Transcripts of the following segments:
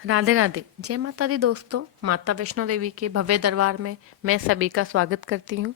राधे राधे। जय माता दी दोस्तों। माता वैष्णो देवी के भव्य दरबार में मैं सभी का स्वागत करती हूँ।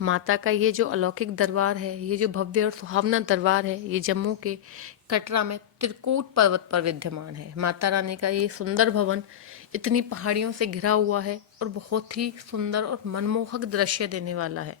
माता का ये जो अलौकिक दरबार है, ये जो भव्य और सुहावना दरबार है, ये जम्मू के कटरा में त्रिकूट पर्वत पर विद्यमान है। माता रानी का ये सुंदर भवन इतनी पहाड़ियों से घिरा हुआ है और बहुत ही सुंदर और मनमोहक दृश्य देने वाला है।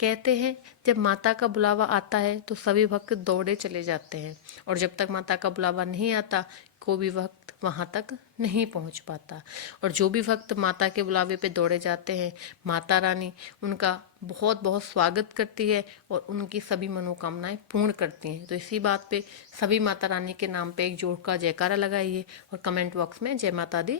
कहते हैं जब माता का बुलावा आता है तो सभी भक्त दौड़े चले जाते हैं, और जब तक माता का बुलावा नहीं आता कोई भी भक्त वहां तक नहीं पहुंच पाता। और जो भी भक्त माता के बुलावे पे दौड़े जाते हैं, माता रानी उनका बहुत बहुत स्वागत करती है और उनकी सभी मनोकामनाएं पूर्ण करती हैं। तो इसी बात पे सभी माता रानी के नाम पे एक जोर का जयकारा लगाइए और कमेंट बॉक्स में जय माता दी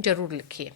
जरूर लिखिए।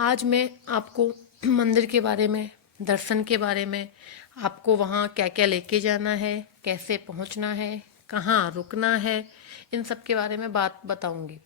आज मैं आपको मंदिर के बारे में, दर्शन के बारे में, आपको वहाँ क्या क्या लेके जाना है, कैसे पहुँचना है, कहाँ रुकना है, इन सब के बारे में बात बताऊंगी।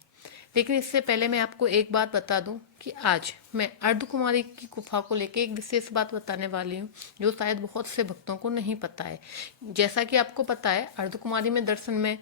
लेकिन इससे पहले मैं आपको एक बात बता दूं कि आज मैं अर्धकुमारी की गुफा को लेके एक विशेष बात बताने वाली हूँ, जो शायद बहुत से भक्तों को नहीं पता है। जैसा कि आपको पता है, अर्धकुमारी में दर्शन में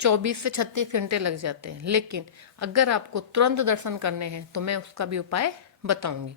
24 से 36 घंटे लग जाते हैं, लेकिन अगर आपको तुरंत दर्शन करने हैं तो मैं उसका भी उपाय बताऊंगी।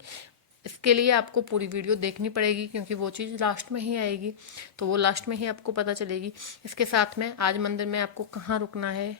इसके लिए आपको पूरी वीडियो देखनी पड़ेगी, क्योंकि वो चीज़ लास्ट में ही आएगी, तो वो लास्ट में ही आपको पता चलेगी। इसके साथ में आज मंदिर में आपको कहाँ रुकना है,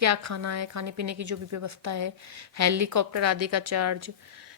क्या खाना है, खाने पीने की जो भी व्यवस्था है, हेलीकॉप्टर आदि का चार्ज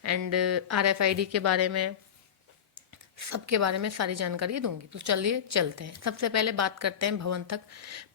एंड RFID के बारे में, सबके बारे में सारी जानकारी दूंगी। तो चलिए चलते हैं। सबसे पहले बात करते हैं भवन तक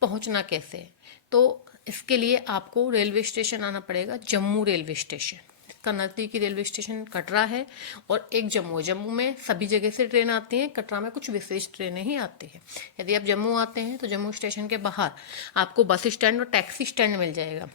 पहुंचना कैसे है। तो इसके लिए आपको रेलवे स्टेशन आना पड़ेगा, जम्मू रेलवे स्टेशन। इसका नज़दीकी रेलवे स्टेशन कटरा है और एक जम्मू है। जम्मू में सभी जगह से ट्रेन आती है, कटरा में कुछ विशेष ट्रेनें ही आती हैं। यदि आप जम्मू आते हैं तो जम्मू स्टेशन के बाहर आपको बस स्टैंड और टैक्सी स्टैंड मिल जाएगा।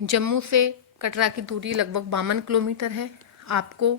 जम्मू से कटरा की दूरी लगभग 52 किलोमीटर है। आपको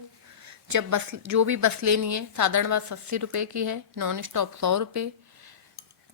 जब बस, जो भी बस लेनी है, साधारण बस 80 रुपये की है, नॉन स्टॉप 100 रुपये,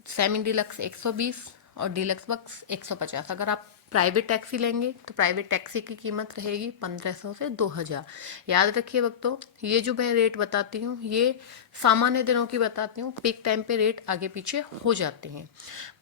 सेमी डिलक्स 120 और डिलक्स बक्स 150। अगर आप प्राइवेट टैक्सी लेंगे तो प्राइवेट टैक्सी की कीमत रहेगी 1500 से 2000। याद रखिए वक्तों, ये जो मैं रेट बताती हूँ ये सामान्य दिनों की बताती हूँ, पीक टाइम पे रेट आगे पीछे हो जाते हैं।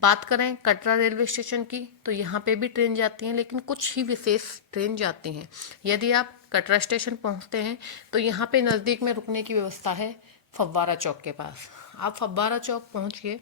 बात करें कटरा रेलवे स्टेशन की तो यहाँ पे भी ट्रेन जाती हैं, लेकिन कुछ ही विशेष ट्रेन जाती हैं। यदि आप कटरा स्टेशन पहुँचते हैं तो यहाँ पे नज़दीक में रुकने की व्यवस्था है फव्वारा चौक के पास। आप फव्वारा चौक पहुँचिए।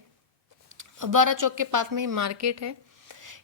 फव्वारा चौक के पास में ही मार्केट है,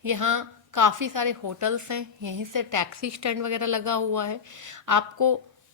यहाँ काफ़ी सारे होटल्स हैं, यहीं से टैक्सी स्टैंड वगैरह लगा हुआ है। आपको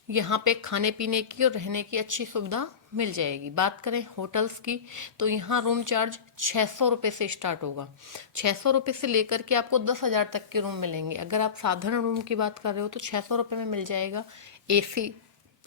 यहाँ पे खाने पीने की और रहने की अच्छी सुविधा मिल जाएगी। बात करें होटल्स की तो यहाँ रूम चार्ज 600 रुपये से स्टार्ट होगा। 600 रुपये से लेकर के आपको 10,000 तक के रूम मिलेंगे। अगर आप साधारण रूम की बात कर रहे हो तो 600 रुपये में मिल जाएगा AC,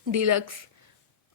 डिलक्स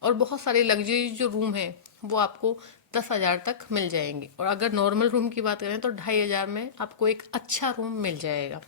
और बहुत सारे लग्जरी जो रूम है वो आपको 10,000 तक मिल जाएंगे। और अगर नॉर्मल रूम की बात करें तो 2,500 में आपको एक अच्छा रूम मिल जाएगा।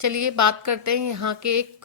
चलिए बात करते हैं यहाँ के एक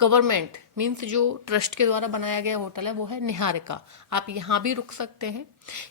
गवर्नमेंट मीन्स जो ट्रस्ट के द्वारा बनाया गया होटल है, वो है निहारिका। आप यहाँ भी रुक सकते हैं।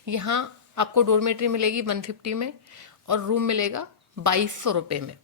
यहाँ आपको डोरमेट्री मिलेगी 150 में और रूम मिलेगा 2200 रुपये में।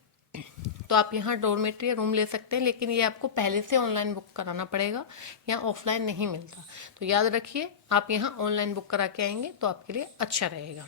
तो आप यहाँ डॉर्मेट्री या रूम ले सकते हैं, लेकिन ये आपको पहले से ऑनलाइन बुक कराना पड़ेगा, यहाँ ऑफलाइन नहीं मिलता। तो याद रखिए, आप यहाँ ऑनलाइन बुक करा के आएंगे तो आपके लिए अच्छा रहेगा।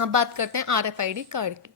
अब बात करते हैं RFID कार्ड की।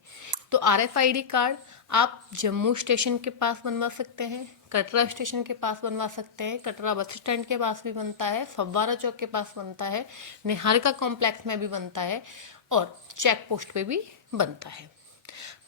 तो RFID कार्ड आप जम्मू स्टेशन के पास बनवा सकते हैं, कटरा स्टेशन के पास बनवा सकते हैं, कटरा बस स्टैंड के पास भी बनता है, फव्वारा चौक के पास बनता है, निहारिका कॉम्प्लेक्स में भी बनता है और चेक पोस्ट पे भी बनता है।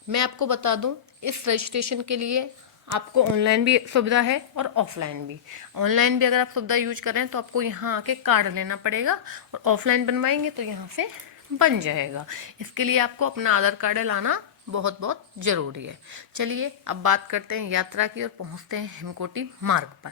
मैं आपको बता दूं, इस रजिस्ट्रेशन के लिए आपको ऑनलाइन भी सुविधा है और ऑफलाइन भी। ऑनलाइन भी अगर आप सुविधा यूज करें तो आपको यहाँ आके कार्ड लेना पड़ेगा, और ऑफलाइन बनवाएंगे तो यहाँ से बन जाएगा। इसके लिए आपको अपना आधार कार्ड लाना बहुत बहुत ज़रूरी है। चलिए अब बात करते हैं यात्रा की और पहुँचते हैं हेमकोटी मार्ग पर।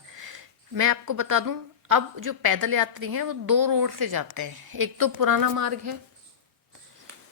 मैं आपको बता दूं, अब जो पैदल यात्री हैं वो 2 रोड से जाते हैं। एक तो पुराना मार्ग है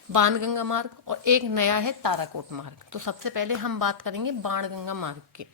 बाणगंगा मार्ग, और एक नया है ताराकोट मार्ग। तो सबसे पहले हम बात करेंगे बाणगंगा मार्ग की।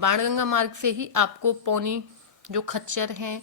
बाणगंगा मार्ग से ही आपको पौनी, जो खच्चर हैं,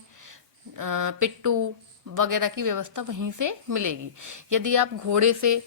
पिट्टू वगैरह की व्यवस्था वहीं से मिलेगी। यदि आप घोड़े से,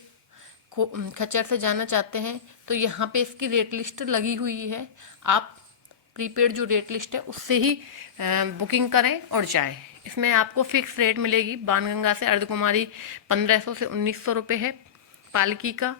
खच्चर से जाना चाहते हैं तो यहाँ पे इसकी रेट लिस्ट लगी हुई है। आप प्रीपेड जो रेट लिस्ट है उससे ही बुकिंग करें और जाएं। इसमें आपको फिक्स रेट मिलेगी। बाणगंगा से अर्धकुमारी 1500 से 1900 रुपये है, पालकी का,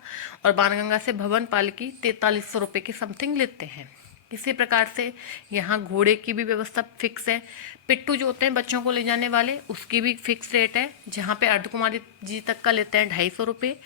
और बाणगंगा से भवन पालकी 4300 रुपये के समथिंग लेते हैं। इसी प्रकार से यहाँ घोड़े की भी व्यवस्था फिक्स है। पिट्टू जो होते हैं बच्चों को ले जाने वाले, उसकी भी फिक्स रेट है, जहाँ पे अर्धकुमारी जी तक का लेते हैं 250 रुपये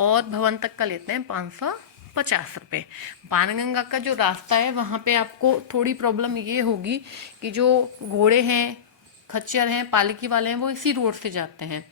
और भवन तक का लेते हैं 550 रुपये। बाणगंगा का जो रास्ता है वहाँ पे आपको थोड़ी प्रॉब्लम ये होगी कि जो घोड़े हैं, खच्चर हैं, पालकी वाले हैं, वो इसी रोड से जाते हैं।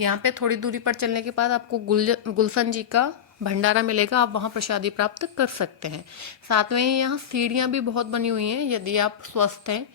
यहाँ पे थोड़ी दूरी पर चलने के बाद आपको गुलशन जी का भंडारा मिलेगा, आप वहाँ प्रसादी प्राप्त कर सकते हैं। साथ में ही यहाँ सीढ़ियाँ भी बहुत बनी हुई हैं, यदि आप स्वस्थ हैं,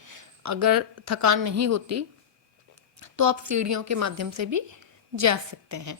अगर थकान नहीं होती तो आप सीढ़ियों के माध्यम से भी जा सकते हैं।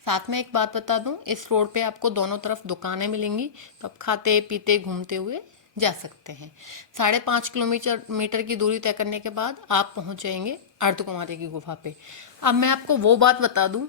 साथ में एक बात बता दूं, इस रोड पे आपको दोनों तरफ दुकानें मिलेंगी, तो आप खाते पीते घूमते हुए जा सकते हैं। 5.5 किलोमीटर की दूरी तय करने के बाद आप पहुंच जाएंगे अर्धकुमारी की गुफा पे। अब मैं आपको वो बात बता दूं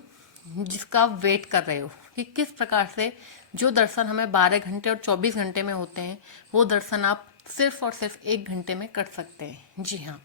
जिसका आप वेट कर रहे हो, कि किस प्रकार से जो दर्शन हमें 12 घंटे और 24 घंटे में होते हैं, वो दर्शन आप सिर्फ और सिर्फ 1 घंटे में कर सकते हैं। जी हाँ,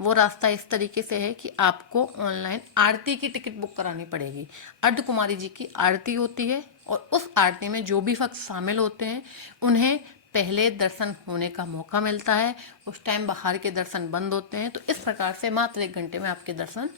वो रास्ता इस तरीके से है कि आपको ऑनलाइन आरती की टिकट बुक करानी पड़ेगी। अर्धकुमारी जी की आरती होती है और उस आरती में जो भी भक्त शामिल होते हैं उन्हें पहले दर्शन होने का मौका मिलता है। उस टाइम बाहर के दर्शन बंद होते हैं, तो इस प्रकार से मात्र 1 घंटे में आपके दर्शन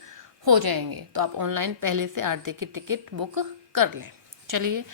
हो जाएंगे। तो आप ऑनलाइन पहले से आरती की टिकट बुक कर लें। चलिए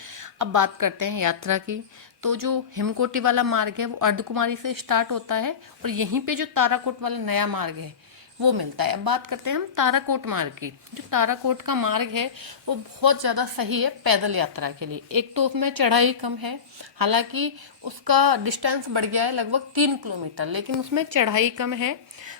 अब बात करते हैं यात्रा की। तो जो हिमकोटी वाला मार्ग है वो अर्धकुमारी से स्टार्ट होता है और यहीं पे जो ताराकोट वाला नया मार्ग है वो मिलता है। अब बात करते हैं हम ताराकोट मार्ग की। जो ताराकोट का मार्ग है वो बहुत ज़्यादा सही है पैदल यात्रा के लिए। एक तो उसमें चढ़ाई कम है, हालांकि उसका डिस्टेंस बढ़ गया है लगभग 3 किलोमीटर, लेकिन उसमें चढ़ाई कम है।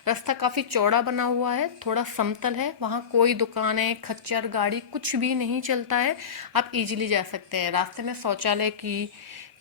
रास्ता काफ़ी चौड़ा बना हुआ है, थोड़ा समतल है, वहाँ कोई दुकानें, खच्चर, गाड़ी कुछ भी नहीं चलता है, आप इजीली जा सकते हैं। रास्ते में शौचालय की,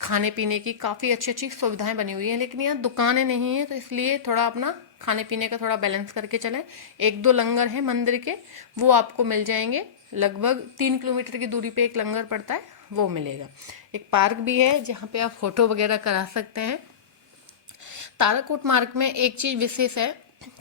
खाने पीने की काफ़ी अच्छी अच्छी सुविधाएं बनी हुई हैं, लेकिन यहाँ दुकानें नहीं हैं, तो इसलिए थोड़ा अपना खाने पीने का थोड़ा बैलेंस करके चलें। 1-2 लंगर हैं मंदिर के, वो आपको मिल जाएंगे। लगभग 3 किलोमीटर की दूरी पे एक लंगर पड़ता है, वो मिलेगा। एक पार्क भी है जहाँ पे आप फोटो वगैरह करा सकते हैं। ताराकोट मार्ग में एक चीज़ विशेष है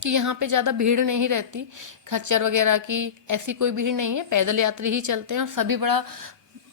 कि यहाँ पे ज़्यादा भीड़ नहीं रहती, खच्चर वगैरह की ऐसी कोई भीड़ नहीं है, पैदल यात्री ही चलते हैं और सभी बड़ा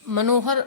मनोहर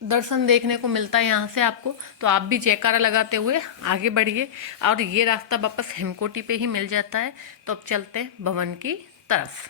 दर्शन देखने को मिलता है यहाँ से आपको। तो आप भी जयकारा लगाते हुए आगे बढ़िए, और ये रास्ता वापस हिमकोटी पे ही मिल जाता है। तो अब चलते हैं भवन की तरफ।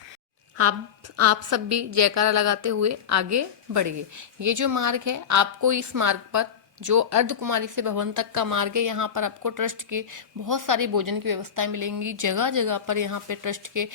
आप सब भी जयकारा लगाते हुए आगे बढ़िए। ये जो मार्ग है, आपको इस मार्ग पर जो अर्धकुमारी से भवन तक का मार्ग है, यहाँ पर आपको ट्रस्ट के बहुत सारी भोजन की व्यवस्थाएं मिलेंगी। जगह जगह पर यहाँ पे ट्रस्ट के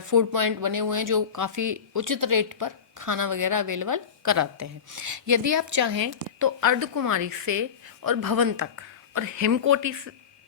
फूड पॉइंट बने हुए हैं जो काफ़ी उचित रेट पर खाना वगैरह अवेलेबल कराते हैं। यदि आप चाहें तो अर्धकुमारी से और भवन तक और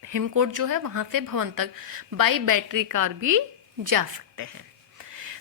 हिमकोट जो है वहाँ से भवन तक बाई बैटरी कार भी जा सकते हैं।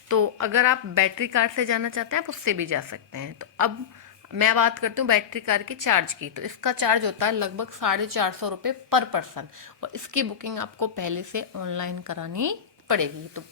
तो अगर आप बैटरी कार से जाना चाहते हैं आप उससे भी जा सकते हैं। तो अब मैं बात करती हूँ बैटरी कार के चार्ज की। तो इसका चार्ज होता है लगभग 450 रुपये पर पर्सन, और इसकी बुकिंग आपको पहले से ऑनलाइन करानी पड़ेगी। तो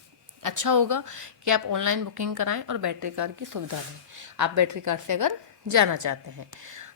अच्छा होगा कि आप ऑनलाइन बुकिंग कराएं और बैटरी कार की सुविधा लें, आप बैटरी कार से अगर जाना चाहते हैं।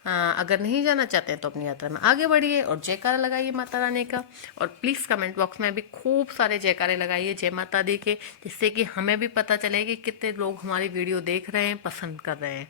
अगर नहीं जाना चाहते हैं तो अपनी यात्रा में आगे बढ़िए और जयकारा लगाइए माता रानी का। और प्लीज़ कमेंट बॉक्स में भी खूब सारे जयकारे लगाइए जय माता दी के, जिससे कि हमें भी पता चले कि कितने लोग हमारी वीडियो देख रहे हैं, पसंद कर रहे हैं।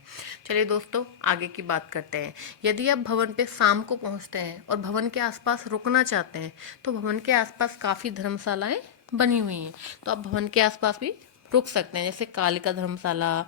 चलिए दोस्तों आगे की बात करते हैं। यदि आप भवन पे शाम को पहुँचते हैं और भवन के आसपास रुकना चाहते हैं तो भवन के आसपास काफ़ी धर्मशालाएँ बनी हुई हैं, तो आप भवन के आसपास भी रुक सकते हैं। जैसे कालिका धर्मशाला,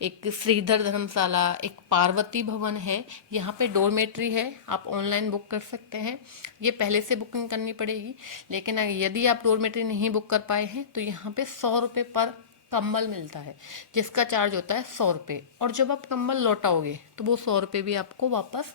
एक श्रीधर धर्मशाला, एक पार्वती भवन है, यहाँ पे डोरमेट्री है, आप ऑनलाइन बुक कर सकते हैं। ये पहले से बुकिंग करनी पड़ेगी, लेकिन यदि आप डोरमेट्री नहीं बुक कर पाए हैं तो यहाँ पे 100 रुपये पर कंबल मिलता है, जिसका चार्ज होता है 100 रुपये। और जब आप कंबल लौटाओगे तो वो 100 रुपये भी आपको वापस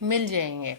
मिल जाएंगे।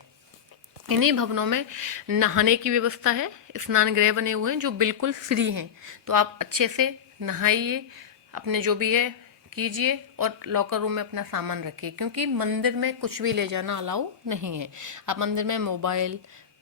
इन्हीं भवनों में नहाने की व्यवस्था है, स्नान गृह बने हुए हैं जो बिल्कुल फ्री हैं। तो आप अच्छे से नहाइए, अपने जो भी है कीजिए और लॉकर रूम में अपना सामान रखिए, क्योंकि मंदिर में कुछ भी ले जाना अलाउ नहीं है। आप मंदिर में मोबाइल,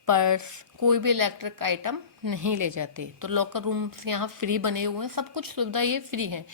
पर्स, कोई भी इलेक्ट्रिक आइटम नहीं ले जाते। तो लॉकर रूम्स यहाँ फ्री बने हुए हैं, सब कुछ सुविधा ये फ्री है।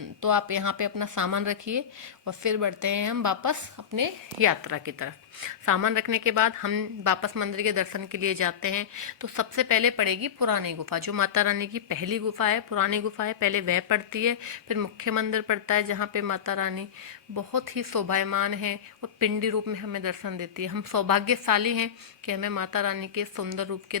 तो आप यहाँ पे अपना सामान रखिए और फिर बढ़ते हैं हम वापस अपने यात्रा की तरफ। सामान रखने के बाद हम वापस मंदिर के दर्शन के लिए जाते हैं। तो सबसे पहले पड़ेगी पुरानी गुफा, जो माता रानी की पहली गुफा है, पुरानी गुफा है, पहले वह पड़ती है। फिर मुख्य मंदिर पड़ता है, जहाँ पे माता रानी बहुत ही शोभायमान है और पिंडी रूप में हमें दर्शन देती है। हम सौभाग्यशाली हैं कि हमें माता रानी के सुंदर रूप के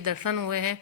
दर्शन हुए हैं।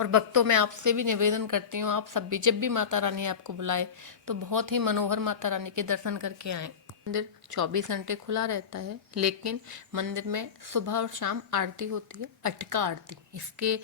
और भक्तों में आपसे भी निवेदन करती हूँ, आप सब भी जब भी माता रानी आपको बुलाए तो बहुत ही मनोहर माता रानी के दर्शन करके आएँ। मंदिर 24 घंटे खुला रहता है, लेकिन मंदिर में सुबह और शाम आरती होती है, अटका आरती। इसके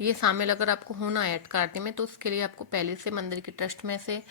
लिए शामिल अगर आपको होना है अटका आरती में, तो उसके लिए आपको पहले से मंदिर के ट्रस्ट में से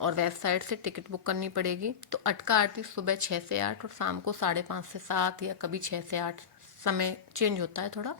और वेबसाइट से टिकट बुक करनी पड़ेगी। तो अटका आरती सुबह 6 से 8 और शाम को 5:30 से 7 या कभी 6 से 8, समय चेंज होता है थोड़ा,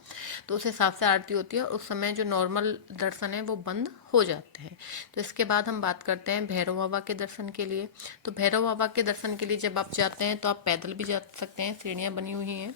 तो उस हिसाब से आरती होती है। और उस समय जो नॉर्मल दर्शन है वो बंद हो जाते हैं। तो इसके बाद हम बात करते हैं भैरव बाबा के दर्शन के लिए। तो भैरव बाबा के दर्शन के लिए जब आप जाते हैं तो आप पैदल भी जा सकते हैं, सीढ़ियाँ बनी हुई हैं।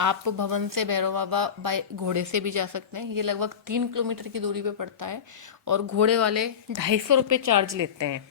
आप भवन से भैरव बाबा बाय घोड़े से भी जा सकते हैं, ये लगभग 3 किलोमीटर की दूरी पे पड़ता है। और घोड़े वाले 250 रुपये चार्ज लेते हैं।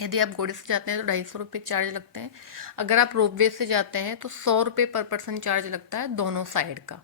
यदि आप घोड़े से जाते हैं तो 250 रुपये चार्ज लगते हैं। अगर आप रोपवे से जाते हैं तो 100 रुपये पर पर्सन चार्ज लगता है दोनों साइड का।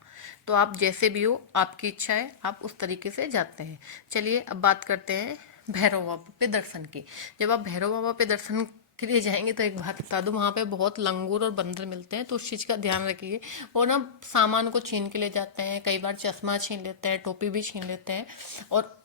तो आप जैसे भी हो, आपकी इच्छा है, आप उस तरीके से जाते हैं। चलिए अब बात करते हैं भैरव बाबा पे दर्शन की। जब आप भैरव बाबा पे दर्शन के लिए जाएंगे तो एक बात बता दूं, वहाँ पे बहुत लंगूर और बंदर मिलते हैं, तो उस चीज़ का ध्यान रखिए। वो ना सामान को छीन के ले जाते हैं, कई बार चश्मा छीन लेते हैं, टोपी भी छीन लेते हैं। और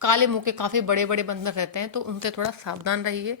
काले मुंह के काफ़ी बड़े बड़े बंदर रहते हैं, तो उनसे थोड़ा सावधान रहिए।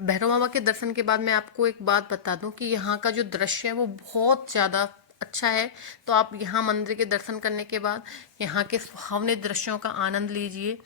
भैरव बाबा के दर्शन के बाद मैं आपको एक बात बता दूं कि यहाँ का जो दृश्य है वो बहुत ज़्यादा अच्छा है। तो आप यहाँ मंदिर के दर्शन करने के बाद यहाँ के सुहावने दृश्यों का आनंद लीजिए।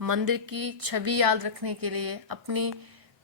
मंदिर की छवि याद रखने के लिए, अपनी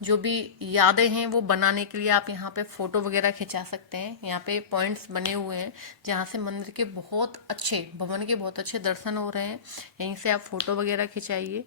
जो भी यादें हैं वो बनाने के लिए आप यहाँ पे फ़ोटो वगैरह खिंचा सकते हैं। यहाँ पे पॉइंट्स बने हुए हैं जहाँ से मंदिर के बहुत अच्छे, भवन के बहुत अच्छे दर्शन हो रहे हैं। यहीं से आप फ़ोटो वगैरह खिंचाइए।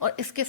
और इसके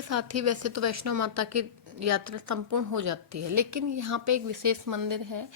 साथ ही वैसे तो वैष्णो माता की यात्रा संपूर्ण हो जाती है, लेकिन यहाँ पे एक विशेष मंदिर है।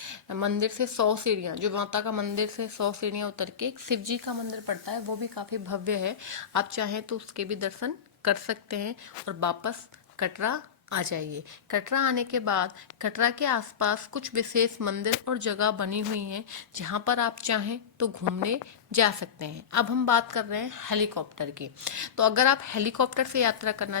मंदिर से 100 सीढ़ियाँ, जो माता का मंदिर से 100 सीढ़ियाँ उतर के एक शिव जी का मंदिर पड़ता है, वो भी काफ़ी भव्य है। आप चाहें तो उसके भी दर्शन कर सकते हैं और वापस कटरा आ जाइए। कटरा आने के बाद कटरा के आसपास कुछ विशेष मंदिर और जगह बनी हुई हैं जहाँ पर आप चाहें तो घूमने जा सकते हैं। अब हम बात कर रहे हैं हेलीकॉप्टर की। तो अगर आप हेलीकॉप्टर से यात्रा करना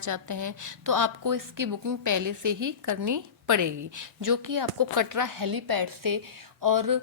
चाहते हैं तो आपको इसकी बुकिंग पहले से ही करनी पड़ेगी, जो कि आपको कटरा हेलीपैड से और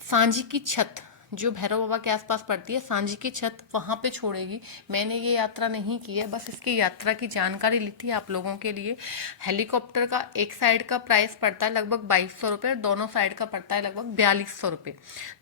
सांझी की छत, जो भैरव बाबा के आसपास पड़ती है, सांझी की छत, वहाँ पे छोड़ेगी। मैंने ये यात्रा नहीं की है, बस इसकी यात्रा की जानकारी ली थी आप लोगों के लिए। हेलीकॉप्टर का एक साइड का प्राइस पड़ता है लगभग 2200 रुपये और दोनों साइड का पड़ता है लगभग 4200 रुपये।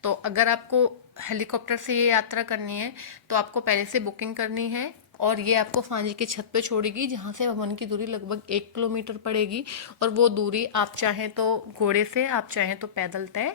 तो अगर आपको हेलीकॉप्टर से ये यात्रा करनी है तो आपको पहले से बुकिंग करनी है। और ये आपको सांझी की छत पे छोड़ेगी, जहाँ से भवन की दूरी लगभग 1 किलोमीटर पड़ेगी। और वो दूरी आप चाहें तो घोड़े से, आप चाहें तो पैदल तय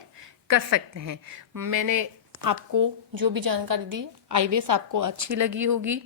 कर सकते हैं। मैंने आपको जो भी जानकारी दी, आई विश आपको अच्छी लगी होगी।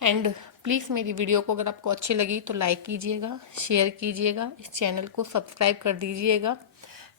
एंड प्लीज़ मेरी वीडियो को अगर आपको अच्छी लगी तो लाइक कीजिएगा, शेयर कीजिएगा, इस चैनल को सब्सक्राइब कर दीजिएगा।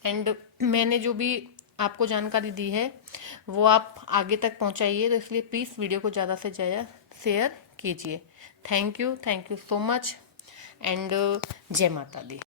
एंड मैंने जो भी आपको जानकारी दी है वो आप आगे तक पहुंचाइए, तो इसलिए प्लीज़ वीडियो को ज़्यादा से ज़्यादा शेयर कीजिए। Thank you so much. And जय माता दी।